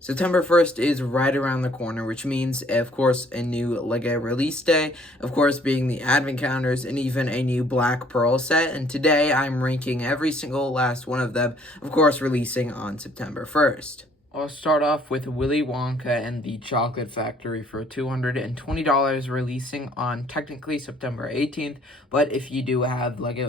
September 1st is right around the corner, which means, of course, a new LEGO release day, of course, being the advent calendars, and even a new Black Pearl set. And today I'm ranking every single last one of them, of course, releasing on September 1st. I'll start off with Willy Wonka and the Chocolate Factory for $220, releasing on technically September 18th. But if you do have LEGO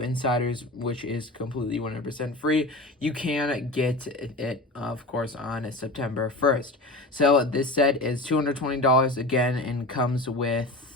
Insiders, which is completely 100% free, you can get it, of course, on September 1st. So this set is $220 again and comes with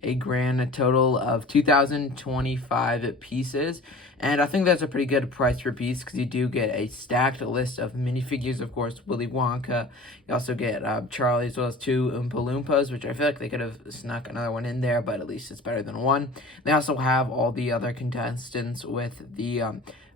a grand total of 2,025 pieces. And I think that's a pretty good price per piece because you do get a stacked list of minifigures, of course, Willy Wonka. You also get Charlie as well as two Oompa Loompas, which I feel like they could have snuck another one in there, but at least it's better than one. They also have all the other contestants with the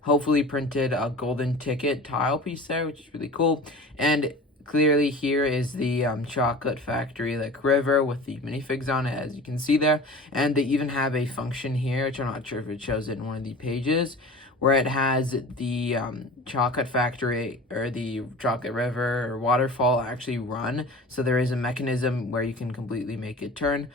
hopefully printed golden ticket tile piece there, which is really cool. And clearly here is the Chocolate Factory river with the minifigs on it, as you can see there. And they even have a function here, which I'm not sure if it shows it in one of the pages, where it has the Chocolate Factory or the Chocolate River or waterfall actually run. So there is a mechanism where you can completely make it turn.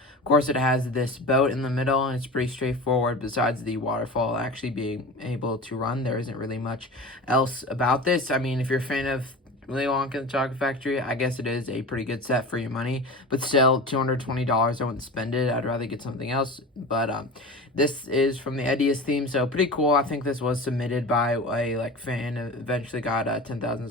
Of course, it has this boat in the middle, and it's pretty straightforward. Besides the waterfall actually being able to run, there isn't really much else about this. I mean, if you're a fan of Willy Wonka and the Chocolate Factory, I guess it is a pretty good set for your money, but still, $220, I wouldn't spend it. I'd rather get something else, but this is from the Ideas theme, so pretty cool. I think this was submitted by a fan, eventually got 10,000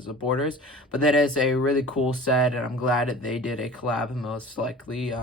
supporters, but that is a really cool set, and I'm glad that they did a collab. Most likely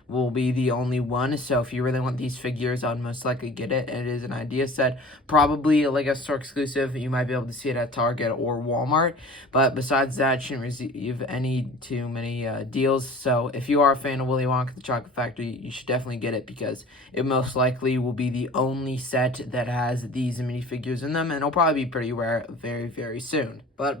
will be the only one, so if you really want these figures, I'd most likely get it. It is an Idea set, probably a LEGO store exclusive. You might be able to see it at Target or Walmart, but besides that, shouldn't receive any too many deals. So if you are a fan of Willy Wonka the Chocolate Factory, you should definitely get it because it most likely will be the only set that has these minifigures in them, and it'll probably be pretty rare very, very soon. But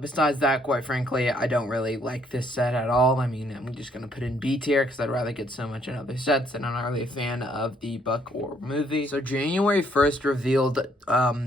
besides that, quite frankly, I don't really like this set at all. I mean, I'm just going to put in B tier because I'd rather get so much in other sets, and I'm not really a fan of the book or movie. So January 1st revealed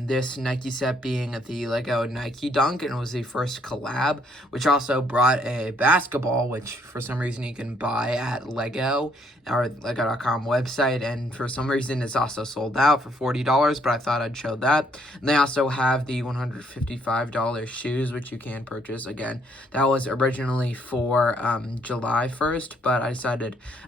this Nike set being the LEGO Nike Dunk, and it was the first collab, which also brought a basketball, which for some reason you can buy at LEGO or LEGO.com website, and for some reason it's also sold out for $40, but I thought I'd show that. And they also have the $155 shoes, which you can purchase. Again, that was originally for July 1st, but I decided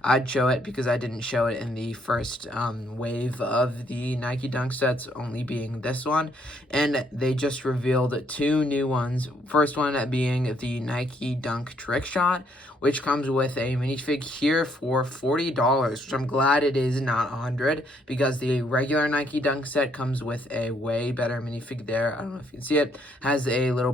I'd show it because I didn't show it in the first wave of the Nike Dunk sets, only being this one. And they just revealed two new ones. First one being the Nike Dunk Trick Shot, which comes with a minifig here for $40, which I'm glad it is not $100, because the regular Nike Dunk set comes with a way better minifig there. I don't know if you can see it. Has a little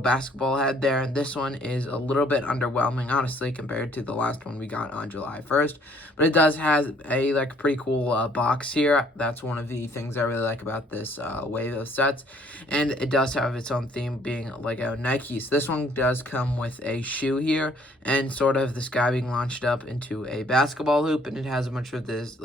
basketball head there. This one is a little bit underwhelming, honestly, compared to the last one we got on July 1st. But it does have a pretty cool box here. That's one of the things I really like about this wave of sets. And it does have its own theme, being LEGO Nike. So this one does come with a shoe here, and sort of the sky being launched up into a basketball hoop, and it has a bunch of this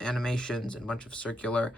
animations and a bunch of circular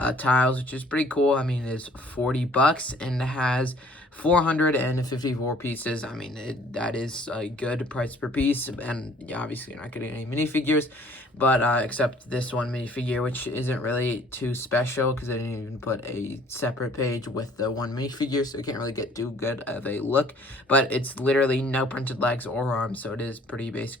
tiles, which is pretty cool. I mean, it's $40 and it has 454 pieces. I mean, that is a good price per piece, and obviously you're not getting any minifigures, but except this one minifigure, which isn't really too special because I didn't even put a separate page with the one minifigure, so you can't really get too good of a look. But it's literally no printed legs or arms, so it is pretty basic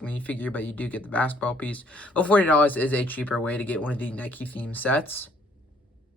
minifigure, but you do get the basketball piece. But $40 is a cheaper way to get one of the Nike theme sets.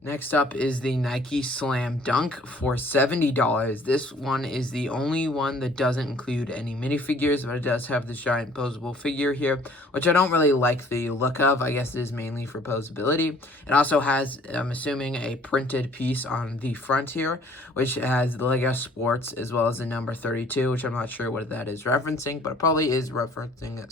Next up is the Nike Slam Dunk for $70. This one is the only one that doesn't include any minifigures, but it does have this giant posable figure here, which I don't really like the look of. I guess it is mainly for posability. It also has, I'm assuming, a printed piece on the front here, which has the LEGO Sports as well as the number 32, which I'm not sure what that is referencing, but it probably is referencing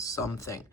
something.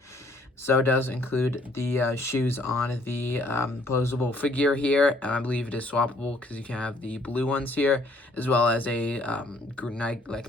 So it does include the shoes on the posable figure here, and I believe it is swappable because you can have the blue ones here, as well as a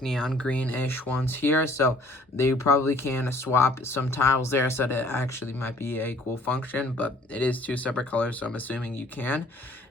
neon greenish ones here. So they probably can swap some tiles there, so that actually might be a cool function, but it is two separate colors, so I'm assuming you can.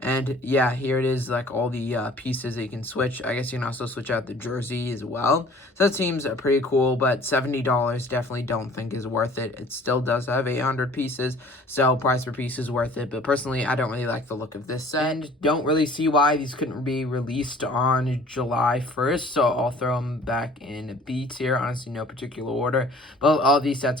And yeah, here it is, like all the pieces that you can switch. I guess you can also switch out the jersey as well. So that seems pretty cool, but $70 definitely don't think is worth it. It still does have 800 pieces, so price per piece is worth it. But personally, I don't really like the look of this set, and don't really see why these couldn't be released on July 1st. So I'll throw them back in beats here. Honestly, no particular order. But all these sets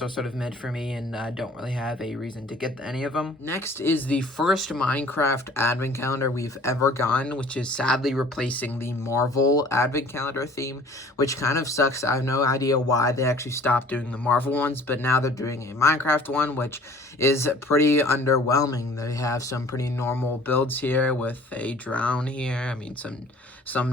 are sort of mid for me, and I don't really have a reason to get any of them. Next is the first Minecraft advent calendar we've ever gotten, which is sadly replacing the Marvel advent calendar theme, which kind of sucks. I have no idea why they actually stopped doing the Marvel ones, but now they're doing a Minecraft one, which is pretty underwhelming. They have some pretty normal builds here with a drown here. I mean, some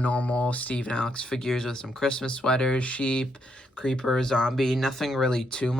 normal Steve and Alex figures with some Christmas sweaters, sheep, creeper, zombie, nothing really too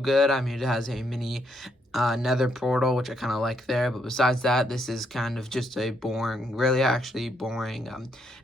good. I mean, it has a mini nether portal, which I kind of like there, but besides that, this is kind of just a boring, really actually boring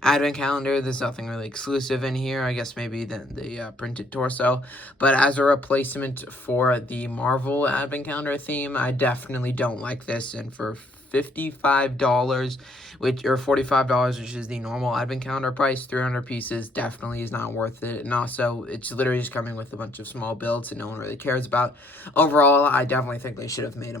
advent calendar. There's nothing really exclusive in here. I guess maybe the printed torso, but as a replacement for the Marvel advent calendar theme, I definitely don't like this. And for $55, or $45, which is the normal advent calendar price, 300 pieces definitely is not worth it. And also, it's literally just coming with a bunch of small builds that no one really cares about. Overall, I definitely think they should have made a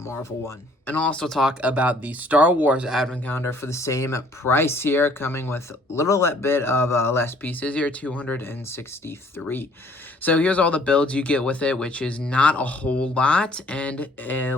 Marvel one. And I'll also talk about the Star Wars advent calendar for the same price here, coming with a little bit of less pieces here, 263. So here's all the builds you get with it, which is not a whole lot. And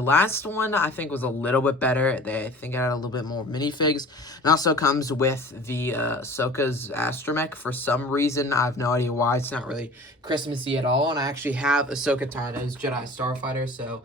last one I think was a little bit better. I think it had a little bit more minifigs. It also comes with the Ahsoka's astromech. For some reason, I have no idea why. It's not really Christmassy at all. And I actually have Ahsoka Tana's Jedi Starfighter, so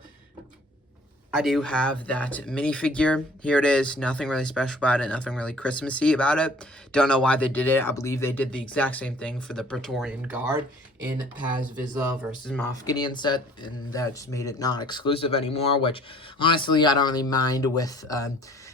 I do have that minifigure. Here it is. Nothing really special about it. Nothing really Christmassy about it. Don't know why they did it. I believe they did the exact same thing for the Praetorian Guard in Paz Vizsla versus Moff Gideon set, and that just made it not exclusive anymore, which honestly I don't really mind with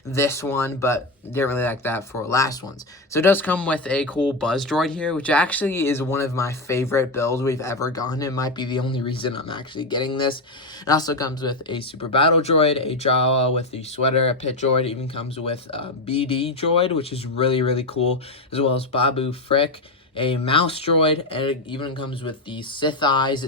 this one, but didn't really like that for last ones. So it does come with a cool Buzz Droid here, which actually is one of my favorite builds we've ever gotten. It might be the only reason I'm actually getting this. It also comes with a Super Battle Droid, a Jawa with the sweater, a Pit Droid. It even comes with a BD Droid, which is really, really cool, as well as Babu Frick, a mouse droid, and it even comes with the Sith Eyes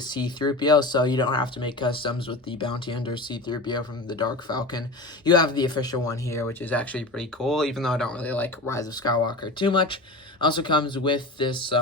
C-3PO, so you don't have to make customs with the Bounty Hunter C-3PO from the Dark Falcon. You have the official one here, which is actually pretty cool, even though I don't really like Rise of Skywalker too much. Also comes with this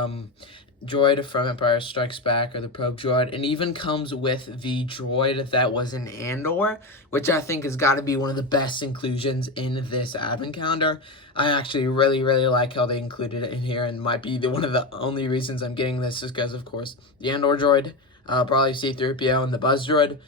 droid from Empire Strikes Back, or the probe droid, and even comes with the droid that was in Andor, which I think has got to be one of the best inclusions in this advent calendar. I actually really, really like how they included it in here, and might be one of the only reasons I'm getting this is because, of course, the Andor droid, probably C-3PO, and the Buzz droid.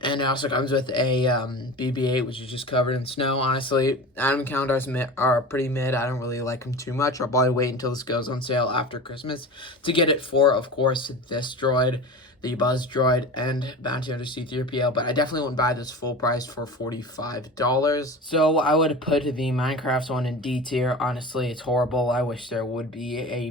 And it also comes with a BB-8, which is just covered in snow. Honestly, advent calendars are pretty mid. I don't really like them too much. I'll probably wait until this goes on sale after Christmas to get it for, of course, this droid, the Buzz droid, and Bounty Hunter C-3PO, but I definitely wouldn't buy this full price for $45. So I would put the Minecraft one in D tier. Honestly, it's horrible. I wish there would be a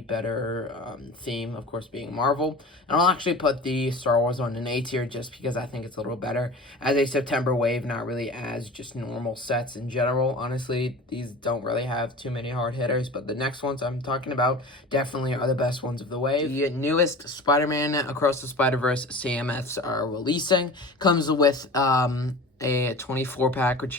better theme, of course, being Marvel. And I'll actually put the Star Wars one in A tier just because I think it's a little better as a September wave, not really as just normal sets in general. Honestly, these don't really have too many hard hitters, but the next ones I'm talking about definitely are the best ones of the wave. The newest Spider-Man Across the Spider-Verse CMFs are releasing. Comes with a 24-pack, which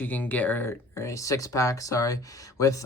you can get, or a 6-pack, sorry, with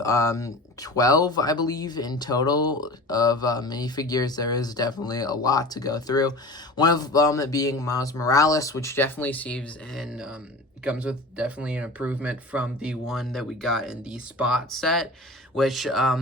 12, I believe, in total of minifigures. There is definitely a lot to go through. One of them being Miles Morales, which definitely seems and comes with definitely an improvement from the one that we got in the Spot set, which I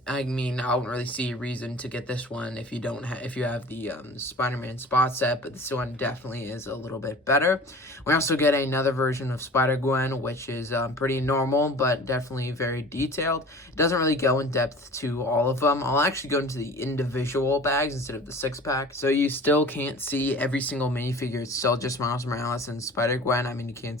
mean, I wouldn't really see a reason to get this one if you don't if you have the Spider-Man Spot set, but this one definitely is a little bit better. We also get another version of Spider-Gwen, which is pretty normal, but definitely very detailed. It doesn't really go in depth to all of them. I'll actually go into the individual bags instead of the 6-pack, so you still can't see every single minifigure. It's still just Miles Morales and Spider-Gwen. I mean, you can't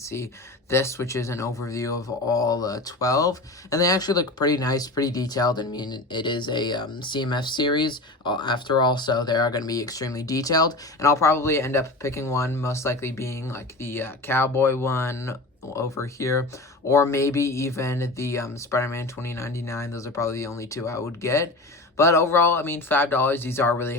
see this, which is an overview of all 12, and they actually look pretty nice, pretty detailed. I mean, it is a CMF series after all, so they are going to be extremely detailed, and I'll probably end up picking one, most likely being like the cowboy one over here, or maybe even the Spider-Man 2099. Those are probably the only two I would get. But overall, I mean, $5, these are really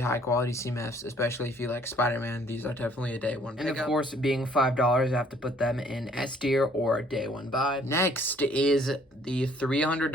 high-quality CMFs, especially if you like Spider-Man. These are definitely a day one pickup. And of course, being $5, I have to put them in S tier or day one buy. Next is the $300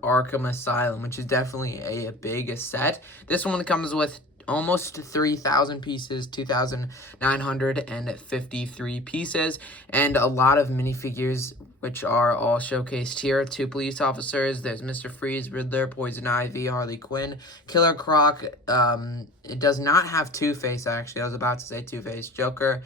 Arkham Asylum, which is definitely a big set. This one comes with almost 3,000 pieces, 2,953 pieces, and a lot of minifigures, which are all showcased here. 2 police officers, there's Mr. Freeze, Riddler, Poison Ivy, Harley Quinn, Killer Croc. It does not have Two-Face, actually. I was about to say Two-Face. Joker,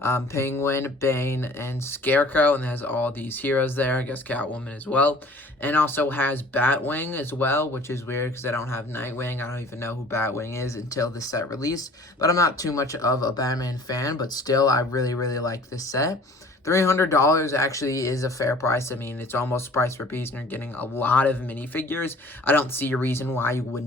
Penguin, Bane, and Scarecrow, and there's all these heroes there. I guess Catwoman as well. And also has Batwing as well, which is weird because I don't have Nightwing. I don't even know who Batwing is until this set released. But I'm not too much of a Batman fan, but still, I really, really like this set. $300 actually is a fair price. I mean, it's almost price per piece, and you're getting a lot of minifigures. I don't see a reason why you would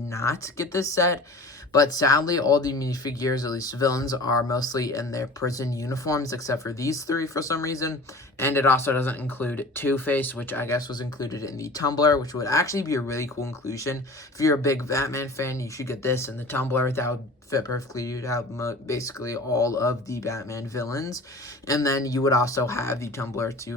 not get this set. But sadly, all the minifigures, at least villains, are mostly in their prison uniforms, except for these 3 for some reason. And it also doesn't include Two-Face, which I guess was included in the Tumbler, which would actually be a really cool inclusion. If you're a big Batman fan, you should get this in the Tumbler. That would fit perfectly. You'd have basically all of the Batman villains. And then you would also have the Tumbler to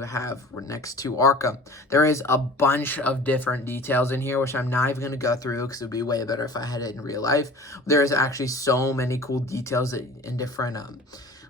have next to Arkham. There is a bunch of different details in here, which I'm not even going to go through because it would be way better if I had it in real life. There is actually so many cool details in different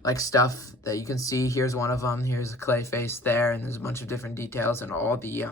like stuff that you can see. Here's one of them. Here's a Clayface there, and there's a bunch of different details and all the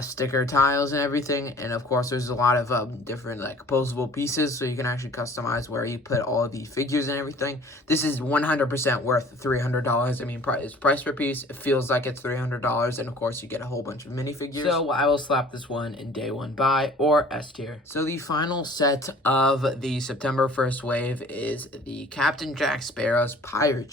sticker tiles and everything. And of course, there's a lot of different like posable pieces, so you can actually customize where you put all of the figures and everything. This is 100% worth $300. I mean, it's price per piece. It feels like it's $300, and of course, you get a whole bunch of minifigures. So I will slap this one in day one buy or S tier. So the final set of the September 1st wave is the Captain Jack Sparrow's Pirate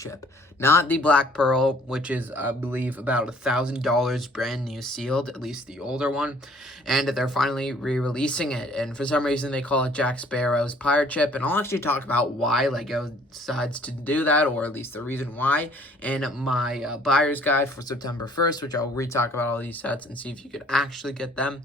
Ship. Not the Black Pearl, which is, I believe, about $1,000 brand new sealed, at least the older one. And they're finally re-releasing it. And for some reason, they call it Jack Sparrow's Pirate Ship. And I'll actually talk about why LEGO decides to do that, or at least the reason why, in my buyer's guide for September 1st, which I'll re-talk about all these sets and see if you could actually get them.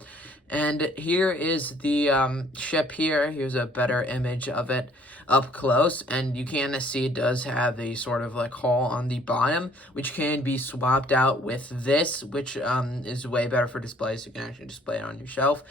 And here is the ship here. Here's a better image of it up close, and you can see it does have a sort of like hull on the bottom, which can be swapped out with this, which is way better for display, so you can actually display it on your shelf.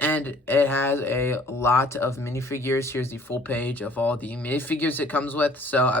And it has a lot of minifigures. Here's the full page of all the minifigures it comes with. So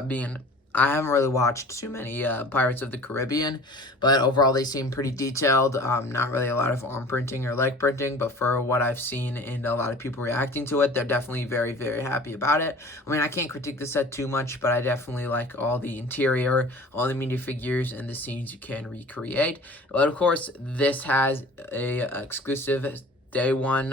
I haven't really watched too many Pirates of the Caribbean, but overall they seem pretty detailed. Not really a lot of arm printing or leg printing, but for what I've seen and a lot of people reacting to it, they're definitely very, very happy about it. I mean, I can't critique the set too much, but I definitely like all the interior, all the minifigures, and the scenes you can recreate. But of course, this has a exclusive day one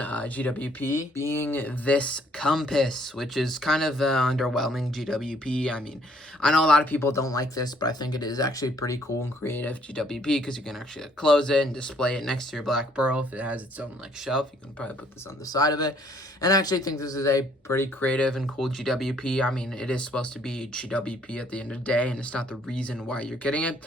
GWP, being this compass, which is kind of underwhelming GWP. I mean, I know a lot of people don't like this, but I think it is actually pretty cool and creative GWP because you can actually close it and display it next to your Black Pearl. If it has its own like shelf, you can probably put this on the side of it. And I actually think this is a pretty creative and cool GWP. I mean, it is supposed to be GWP at the end of the day, and it's not the reason why you're getting it.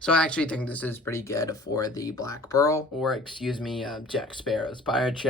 So I actually think this is pretty good for the Black Pearl, or excuse me, Jack Sparrow's Pirate Ship.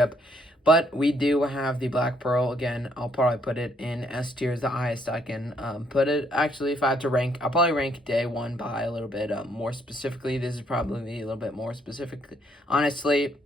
But we do have the Black Pearl. Again, I'll probably put it in S tier as the highest I can put it. Actually, if I had to rank, I'll probably rank day one by a little bit more specifically. This is probably a little bit more specific. Honestly,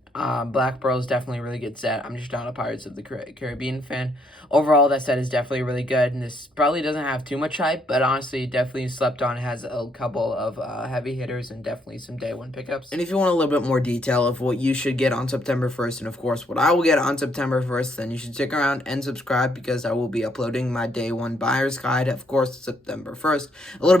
Black Pearl is definitely a really good set. I'm just not a Pirates of the Caribbean fan. Overall, that set is definitely really good, and this probably doesn't have too much hype, but honestly, definitely slept on. It has a couple of heavy hitters and definitely some day one pickups. And if you want a little bit more detail of what you should get on September 1st, and of course what I will get on September 1st, then you should stick around and subscribe because I will be uploading my day one buyer's guide, of course, September 1st, a little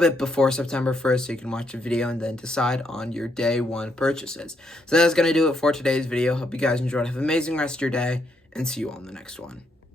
bit before September 1st, so you can watch the video and then decide on your day one purchases. So that's going to do it for today's video. Hope you guys enjoyed. Have an amazing rest of your day, and see you all in the next one.